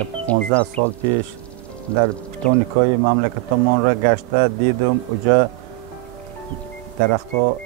15 سال پیش در پتونیکای مملکتمان را گشته دیدم. اونجا درختها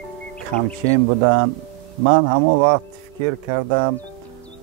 کمچین بودن. من همه وقت فکر کردم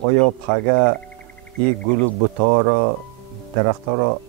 آیا پگه این گل و بوتا را درختها را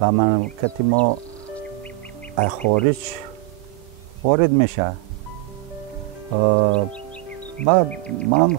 به مملکت ما خارج وارد میشه. بعد من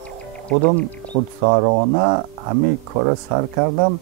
خودم خودسرانه همین کار سر کردم.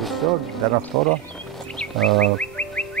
بسیار درخت‌ها را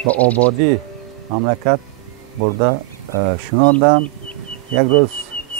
به آبادی مملکت برده شناندم. یک روز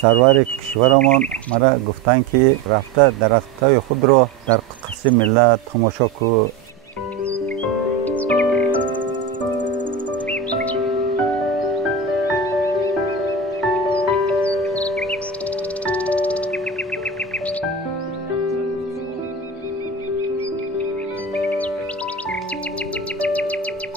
سرور کشورمان مرا گفتند که رفته درخت‌های خود را در قصر ملت تماشا کو.